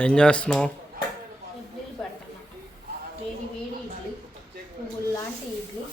ఏం చేస్తున్నావు? ఇడ్లీలు పెడుతున్నా. వేడి వేడి ఇడ్లీ, పువ్వులు లాంటి ఇడ్లీ.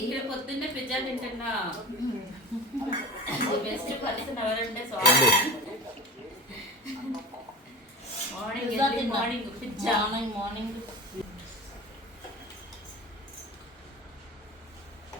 ఇక్కడ పొద్దున్నే పిజ్జా తింటున్నా. బెస్ట్ పర్సన్ ఎవరంటే మార్నింగ్ పిజ్జా. మార్నింగ్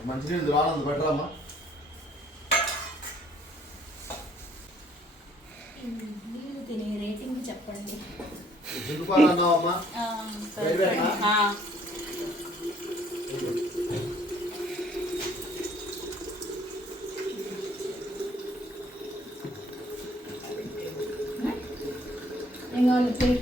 మంచినీళ్ళు రానందు పెట్టరామ్మా. నీళ్ళు తినే రేటింగ్ చెప్పండి. జింకుపాలు అన్నావమ్మా.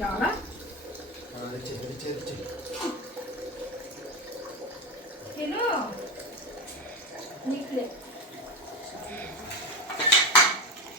కావాలా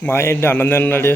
మా ఏంటి అన్నం తిన్నాడు?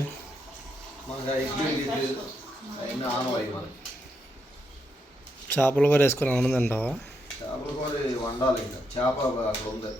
చేపల కూర వేసుకొని అన్నం తింటావా? చేపల కూర వండాలి. ఇంకా చేప అక్కడ ఉంది.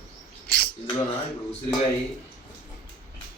ఇందులోన ఇప్పుడు ఉసిరికాయ,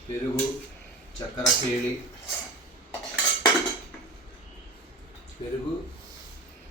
పెరుగు, చక్కెర కేళి, పెరుగు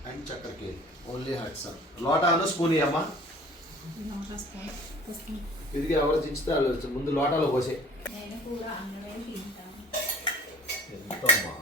అండ్ చక్కెర కేళి. ఓన్లీ హట్సన్ లోటాను స్పూన్ అమ్మా. పెరిగి ఎవరు చించుతా ముందు లోటాలో పోసే. ఎంతమ్మా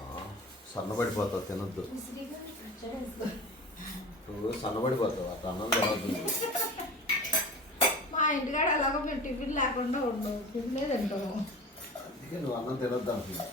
సన్నబడిపోతావు, తినద్దు. నువ్వు సన్నబడిపోతావు, అట్లా అన్నం తినద్దు. మా ఇంటికాడ అలాగో మేము టిఫిన్ లేకుండా ఉండవు, టిఫిన్ తింటాము. అందుకే నువ్వు అన్నం తినద్దు అంటున్నా.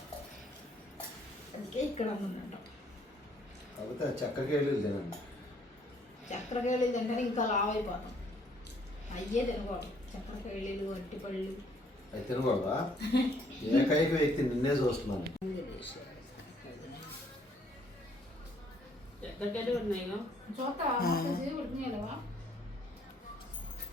అందుకే ఇక్కడ అన్నం తింటాం. కాకపోతే చక్కెరకేళి తినండి. చక్కెరకేళి తింటే ఇంకా లావ్ అయిపోతాం. అయ్యే తినకూడదు. చక్కెరకేళీలు, అరటిపళ్ళు అది తినకూడదా? ఏకైక వ్యక్తి నిన్నే చూస్తున్నాను.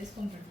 వేసుకుంటాడు.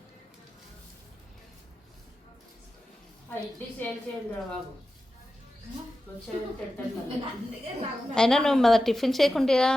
ఇడ్లీ సేల్ చేయండి బాబు. అయినా నువ్వు మరి టిఫిన్ చేయకుండా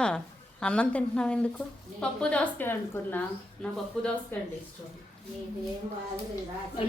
అన్నం తింటున్నావు ఎందుకు? పప్పు దోసకాయ అనుకున్నా. నా పప్పు దోసకాయ అంటే ఇష్టం.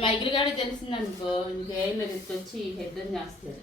మైకిల్ గారికి తెలిసిందనుకో ఇంకేం లేదు, వచ్చి హెడ్డం చేస్తారు.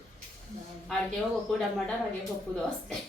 ఆడికేమో పప్పు టమాటా, నాకేమో పప్పు దోసకాయ.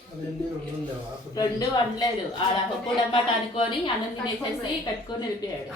రెండు వండలేదు. ఆడ పప్పు టమాటా అనుకొని అన్నం తినేసేసి కట్టుకొని వెళ్ళిపోయాడు.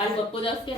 అది పప్పు దోసకాయ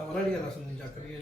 ఎవరు అడిగారు అసలు నేను చక్కరకి?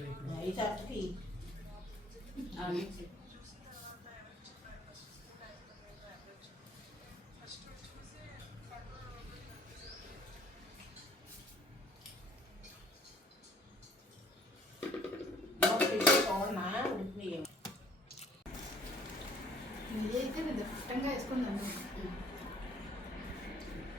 ఇదైతే నేను ఇష్టంగా వేసుకున్నాను.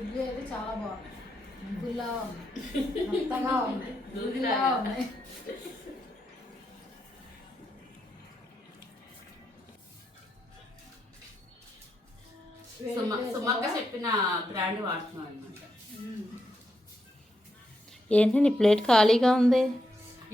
ఇడ్లీ అయితే చాలా బాగుంది. గుల్లా ఉంది, మెత్తగా ఉంది, దూదిలా ఉన్నాయి. సుమక్క చెప్పిన బ్రాండ్ వాడుతున్నాం అనమాట. ఏంటి నీ ప్లేట్ ఖాళీగా ఉంది?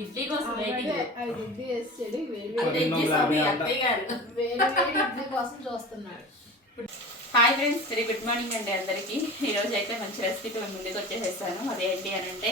ఇడ్లీ కోసం ఇడ్లీ వేసాడు. వేడి ఇడ్లీ కోసం చూస్తున్నాడు. Hi friends, very good morning అండి అందరికీ. ఈరోజు అయితే మంచి రెసిపీకి మేము ముందుకు వచ్చేసేసాను. అదేంటి అని అంటే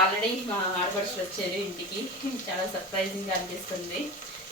ఆల్రెడీ మా ఆడపడుచులు వచ్చారు ఇంటికి. చాలా సర్ప్రైజింగ్గా అనిపిస్తుంది,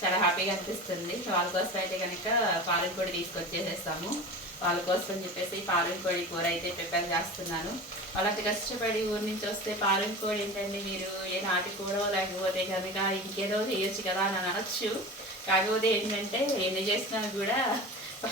చాలా హ్యాపీగా అనిపిస్తుంది. వాళ్ళ కోసం అయితే కనుక పాలన పొడి తీసుకొచ్చేసేస్తాము. వాళ్ళ కోసం అని చెప్పేసి పాలన పొడి కూర అయితే ప్రిపేర్ చేస్తున్నాను. వాళ్ళకి కష్టపడి ఊరి నుంచి వస్తే పాలన పొడి ఏంటండి మీరు ఏ నాటి కూర లేకపోతే కనుక ఇంకేదో చేయొచ్చు కదా అని అనొచ్చు. కాకపోతే ఏంటంటే ఎన్ని చేసినా కూడా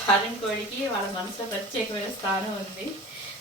పాలన కోడికి వాళ్ళ మనసులో ప్రత్యేకమైన స్థానం ఉంది.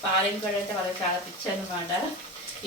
పాలన కోడి అంటే వాళ్ళకి చాలా పిచ్చి అనమాట.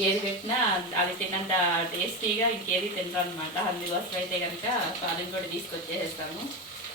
ఏది పెట్టినా అది తిన్నంత టేస్టీగా ఇంకేది తింటాం అనమాట. అందుకోసం అయితే కనుక పాలన కోడి తీసుకొచ్చేసేస్తాము.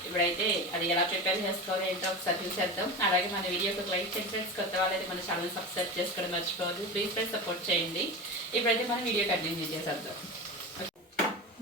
ఇప్పుడైతే అది ఎలా ప్రిపేర్ చేసుకోవాలి ఏంటో ఒకసారి చూసేద్దాం. అలాగే మన వీడియోకి ఒక లైక్ చేయండి ఫ్రెండ్స్. కొత్త వాళ్ళైతే మన ఛానల్ సబ్స్క్రైబ్ చేసుకోవడం మర్చిపోవద్దు. ప్లీజ్ ఫ్రెండ్స్ సపోర్ట్ చేయండి. ఇప్పుడైతే మనం వీడియో కంటిన్యూ చేసేద్దాం.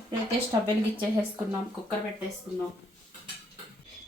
ఇప్పుడైతే స్టవ్ వెలిగించేసేసుకున్నాం, కుక్కర్ పెట్టేసుకున్నాం.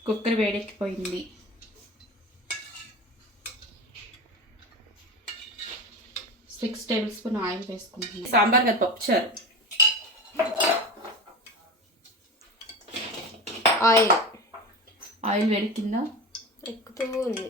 కుక్కర్ వేడెక్కిపోయింది. 6 టేబుల్ స్పూన్ ఆయిల్ వేసుకుంటున్నాం. సాంబార్ కదా, పప్పుచారు. ఆయిల్ వేడెక్కిందా? ఎక్కుతూ ఉంది.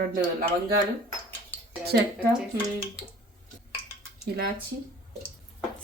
2 లవంగాలు, చెక్క, ఇలాచి,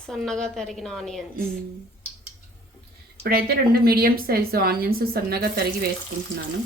సన్నగా తరిగిన ఆనియన్స్. ఇప్పుడైతే 2 మీడియం సైజు ఆనియన్స్ సన్నగా తరిగి వేసుకుంటున్నాను.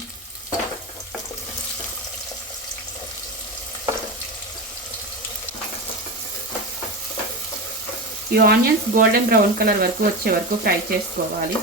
ఈ ఆనియన్స్ గోల్డెన్ బ్రౌన్ కలర్ వరకు వచ్చే వరకు ఫ్రై చేసుకోవాలి.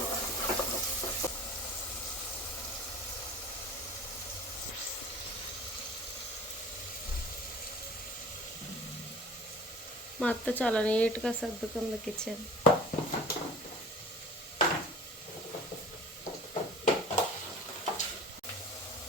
మా అత్త చాలా నీట్గా సర్దుకుంది కిచెన్.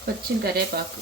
కొంచెం కరివేపాకు,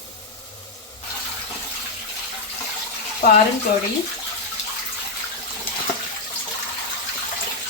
పారం కోడి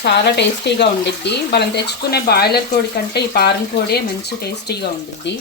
చాలా టేస్టీగా ఉండిద్ది. మనం తెచ్చుకునే బాయిలర్ కోడి కంటే ఈ పారం కోడి మంచి టేస్టీగా ఉండిద్ది.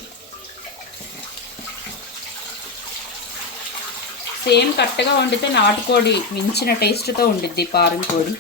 సేమ్ కట్టగా వండితే నాటుకోడి మించిన టేస్ట్తో ఉండిద్ది పారం కోడి.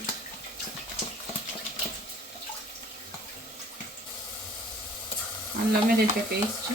అల్లం వెల్లుల్లి పేస్ట్,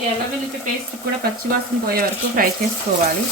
ఈ అల్లం వెల్లుల్లి పేస్ట్ కూడా పచ్చివాసన పోయే వరకు ఫ్రై చేసుకోవాలి.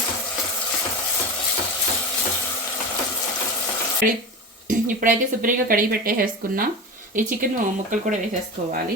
ఇప్పుడైతే శుభ్రంగా కడిగి పెట్టేసేసుకున్నా. ఈ చికెన్ ముక్కలు కూడా వేసేసుకోవాలి.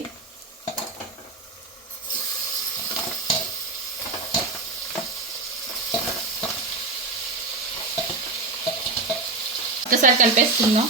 ఒకసారి కలిపేసుకుందాం.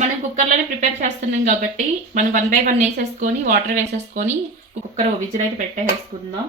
మనం కుక్కర్లోనే ప్రిపేర్ చేస్తున్నాం కాబట్టి మనం 1 by 1 వేసేసుకొని వాటర్ వేసేసుకొని కుక్కర్ విజిల్ అయితే పెట్టేసుకుందాం.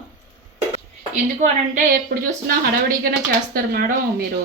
ఎందుకు అనంటే ఎప్పుడు చూసినా హడావిడిగానే చేస్తారు మేడం, మీరు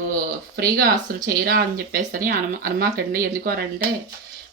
ఫ్రీగా అసలు చేయరా అని చెప్పేసి అని అనమాకండి. ఎందుకు అనంటే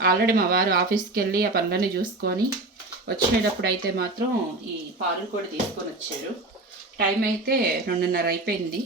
ఆల్రెడీ మా వారు ఆఫీస్కి వెళ్ళి ఆ పనులన్నీ చూసుకొని వచ్చేటప్పుడు అయితే మాత్రం ఈ పాలు కూడా తీసుకొని వచ్చారు. టైం అయితే 2:30 అయిపోయింది.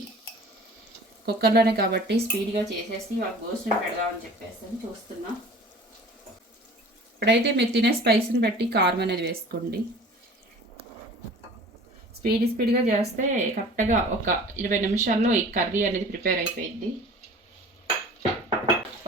కుక్కర్లోనే కాబట్టి స్పీడ్గా చేసేసి వాళ్ళ గోసుని పెడదామని చెప్పేసి అని చూస్తున్నా. ఇప్పుడైతే మీరు తినే స్పైస్ని బట్టి కారం అనేది వేసుకోండి. స్పీడ్గా చేస్తే కరెక్ట్గా ఒక 20 నిమిషాల్లో ఈ కర్రీ అనేది ప్రిపేర్ అయిపోయింది.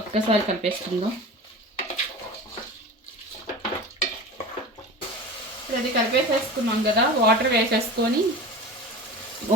ఒక్కసారి కలిపేసుకుందాం. అది కలిపేసేసుకున్నాం కదా, వాటర్ వేసేసుకొని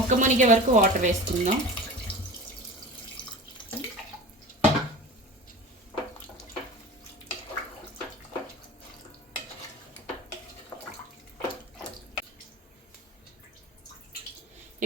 ఒక్క మునిగే వరకు వాటర్ వేసుకుందాం.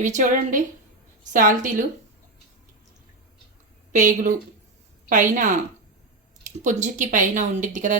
ఇవి చూడండి, సాల్తీలు, పేగులు, పైన పుంజికి పైన ఉండిద్ది కదా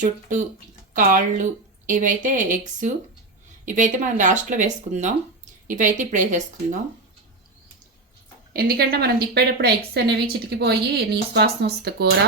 జుట్టు, కాళ్ళు, ఇవైతే ఎగ్స్. ఇవైతే మనం లాస్ట్లో వేసుకుందాం. ఇవైతే ఇప్పుడు వేసేసుకుందాం. ఎందుకంటే మనం తిప్పేటప్పుడు ఎగ్స్ అనేవి చితికిపోయి నీసు వాసన వస్తుంది కూర.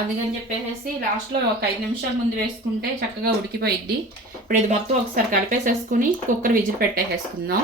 అందుకని చెప్పేసి లాస్ట్లో ఒక 5 నిమిషాల ముందు వేసుకుంటే చక్కగా ఉడికిపోయిద్ది. ఇప్పుడు ఇది మొత్తం ఒకసారి కలిపేసేసుకుని కుక్కర్ విజిల్ పెట్టేసేసుకుందాం.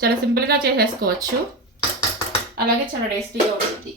చాలా సింపుల్గా చేసేసుకోవచ్చు, అలాగే చాలా టేస్టీగా ఉంటుంది.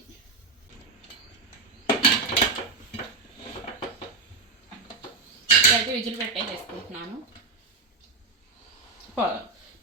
అయితే విజిల్ పెట్టేసేసుకుంటున్నాను.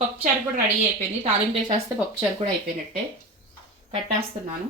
పప్పుచారు కూడా రెడీ అయిపోయింది. తాలింపు వేసేస్తే పప్పుచారు కూడా అయిపోయినట్టే. పెట్టేస్తున్నాను.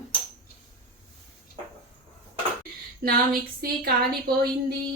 నా మిక్సీ కాలిపోయింది.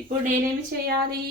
ఇప్పుడు నేనేమి చేయాలి?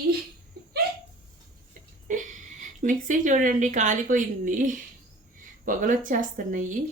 మిక్సీ చూడండి కాలిపోయింది, పొగలు వచ్చేస్తున్నాయి.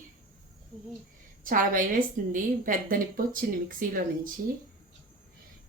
చాలా భయం వేస్తుంది, పెద్ద నిప్పు వచ్చింది మిక్సీలో నుంచి.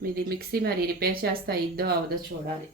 మీది మిక్సీ మరి రిపేర్ చేస్తా ఇద్దో అవదో చూడాలి.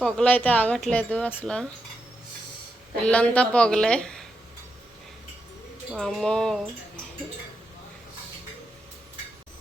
పొగలు అయితే ఆగట్లేదు, అసలు ఇల్లంతా పొగలే. అమ్మో,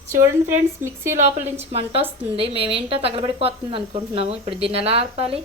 చూడండి ఫ్రెండ్స్, మిక్సీ లోపల నుంచి మంట వస్తుంది. మేమేంటో తగలబడిపోతుంది అనుకుంటున్నాము. ఇప్పుడు దీన్ని ఎలా ఆర్పాలి?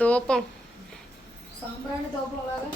ధూపం సాంబ్రాణి తోపలాగా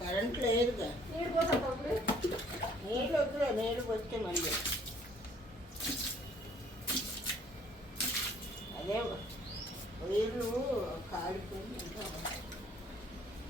కరెంట్ లేదుగా. నీళ్ళు పోసేటప్పుడు నీళ్ళు వద్దులే, నీళ్ళు వచ్చే మళ్ళీ అదే నీళ్ళు కాలిపోయి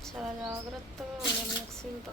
చాలా జాగ్రత్తగా మిక్సీతో.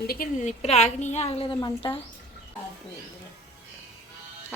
ఇందుకే ఇప్పుడు ఆగినాయా ఆగలేదా మంట?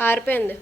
ఆరిపోయింది.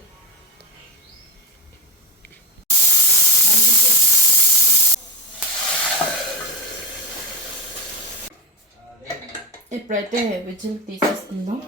ఇప్పుడైతే విజిల్ తీసేసుకుందాం.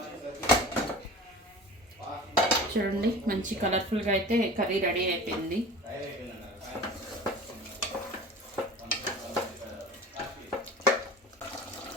చూడండి మంచి కలర్ఫుల్గా అయితే కర్రీ రెడీ అయిపోయింది.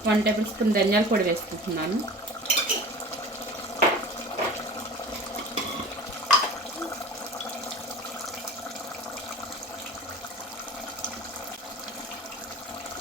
వన్ టేబుల్ స్పూన్ ధనియాల పొడి వేసుకుంటున్నాను.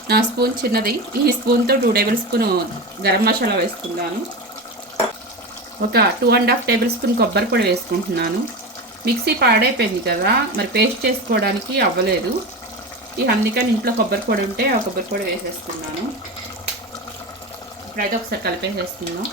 నా స్పూన్ చిన్నది, ఈ స్పూన్తో 2 టేబుల్ స్పూన్ గరం మసాలా వేసుకున్నాను. ఒక 2.5 టేబుల్ స్పూన్ కొబ్బరి పొడి వేసుకుంటున్నాను. మిక్సీ పాడైపోయింది కదా, మరి పేస్ట్ చేసుకోవడానికి అవ్వలేదు. అందుకని ఇంట్లో కొబ్బరి పొడి ఉంటే ఆ కొబ్బరి పొడి వేసేస్తున్నాను. ఇప్పుడైతే ఒకసారి కలిపేసేస్తున్నాం.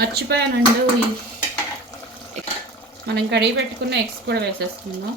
మర్చిపోయానండి, మనం కడిగి పెట్టుకున్న ఎగ్స్ కూడా వేసేసుకుందాం.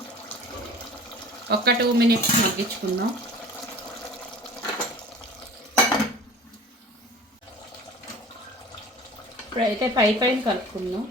ఒక 2 మినిట్స్ మగ్గించుకుందాం. ఇప్పుడైతే పైన కలుపుకుందాం.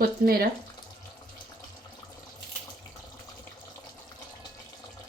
కొత్తిమీర,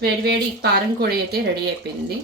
వేడివేడి కారం పొడి అయితే రెడీ అయిపోయింది.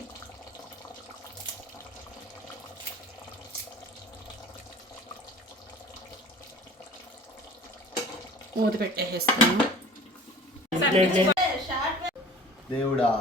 మూత పెట్టేసేస్తాను. దేవుడా,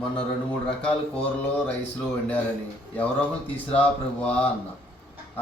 మొన్న 2-3 రకాల కూరలు రైస్లో వండారని ఎవరో ఒకరు తీసురా ప్రభువా అన్న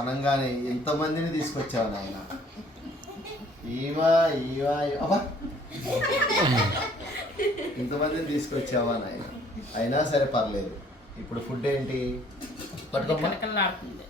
అనగానే ఎంతమందిని తీసుకొచ్చావు నాయన. అబ్బా ఇంతమందిని తీసుకొచ్చావా నాయన. అయినా సరే పర్లేదు. ఇప్పుడు ఫుడ్ ఏంటి? కలకలాడుతుంది.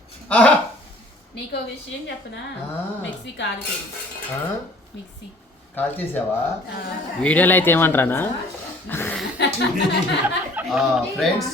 నీకు విషయం చెప్పనా? మిక్సీ కాలిపోయింది. మిక్సీ కాల్ చేసావా? వీడియోలో అయితే ఏమంటారా ఫ్రెండ్స్?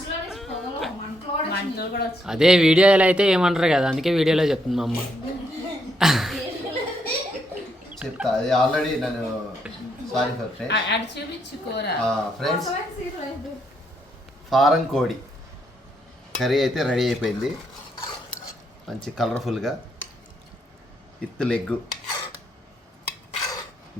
మంటలు కూడా వచ్చి అదే వీడియోలో అయితే ఏమంటారు కదా, అందుకే వీడియోలో చెప్తుంది మా అమ్మ. చెప్తా, అది ఆల్రెడీ నన్ను సారీ ఫర్ ఫ్రెండ్స్. అది చూపించు కూర. ఫ్రెండ్స్, ఫారం కోడి కర్రీ అయితే రెడీ అయిపోయింది. మంచి కలర్ఫుల్గా విత్ లెగ్,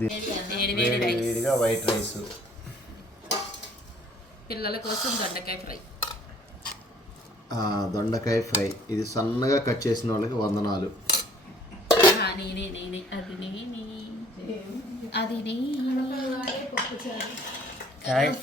వేడిగా వైట్ రైస్, పిల్లల కోసం దొండకాయ ఫ్రై. దొండకాయ ఫ్రై. ఇది సన్నగా కట్ చేసిన వాళ్ళకి వందనాలు.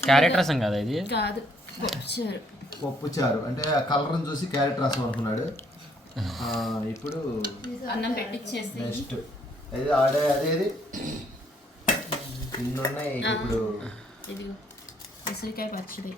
క్యారెట్ రసం కదా ఇది? కాదు, పప్పు చారు. అంటే ఆ కలర్ని చూసి క్యారెట్ రసం అనుకున్నాడు. ఇప్పుడు అన్నం పెట్టించేసి నెక్స్ట్ అది అదేది ఇన్ని ఉన్నాయి. ఇప్పుడు ఇదిగో ఉసిరికాయ పచ్చడి.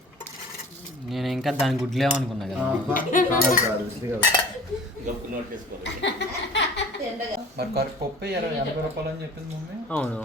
నేను ఇంకా దాని గుడ్లేమనుకున్నా కదా. మరి పప్పు 80 రూపాయలు అని చెప్పింది మమ్మీ. అవును,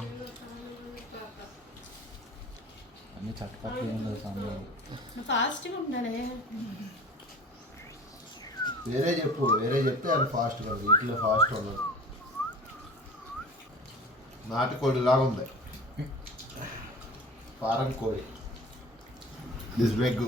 అన్ని చట్టపట్లు ఉండదు సాంబారు. ఫాస్ట్గా ఉండాలి. వేరే చెప్తే అది ఫాస్ట్ కాదు. వీటిలో ఫాస్ట్ ఉండదు. నాటుకోడి లాగా ఉంది ఫారం కోడి. This leg.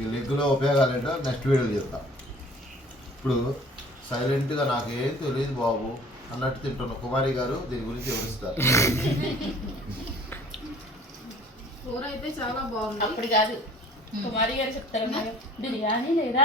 ఈ లెగ్లో ఉపయోగాలు ఏంటో నెక్స్ట్ వీడియోలో చెప్తా. ఇప్పుడు సైలెంట్గా నాకేం తెలియదు బాబు అన్నట్టు తింటున్న కుమారి గారు దీని గురించి వివరిస్తారు. కూర అయితే చాలా బాగుంది. అప్పుడు కాదు, కుమారి గారు చెప్తారు బిర్యానీ లేదా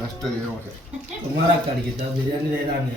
నెక్స్ట్ కుమారక్క అడిగిద్దా బిర్యానీ లేదా అని.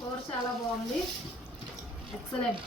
కూర చాలా బాగుంది. ఎక్సలెంట్.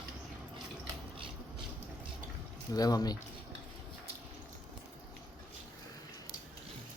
ఇవే మమ్మీ.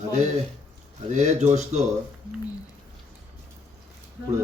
అదే అదే జోష్తో ఇప్పుడు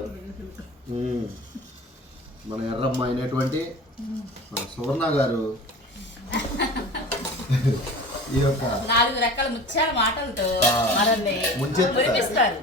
మన ఎర్రమ్మ అయినటువంటి మన సువర్ణ గారు ఈ యొక్క 4 రకాల ముత్యాల మాటలతో మనల్ని ముంచెత్తుతారు. మురిపిస్తారు.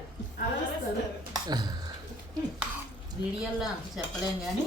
వీడియోలో అంత చెప్పలేం కానీ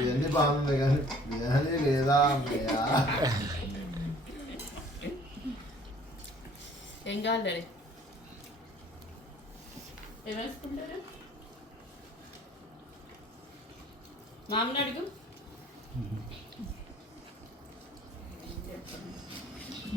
ఇవన్నీ బాగుంది కానీ బిర్యానీ లేదా అన్నయ్య. ఏం కావాలి డాడీ? ఏం వేసుకుంటారు? మామూలు అడుగు.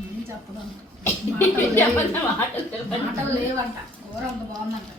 ఏం చెప్పదాం చెప్పండి, మాటలు చెప్పండి. మాటలు లేవంట కూర అంత బాగుందంట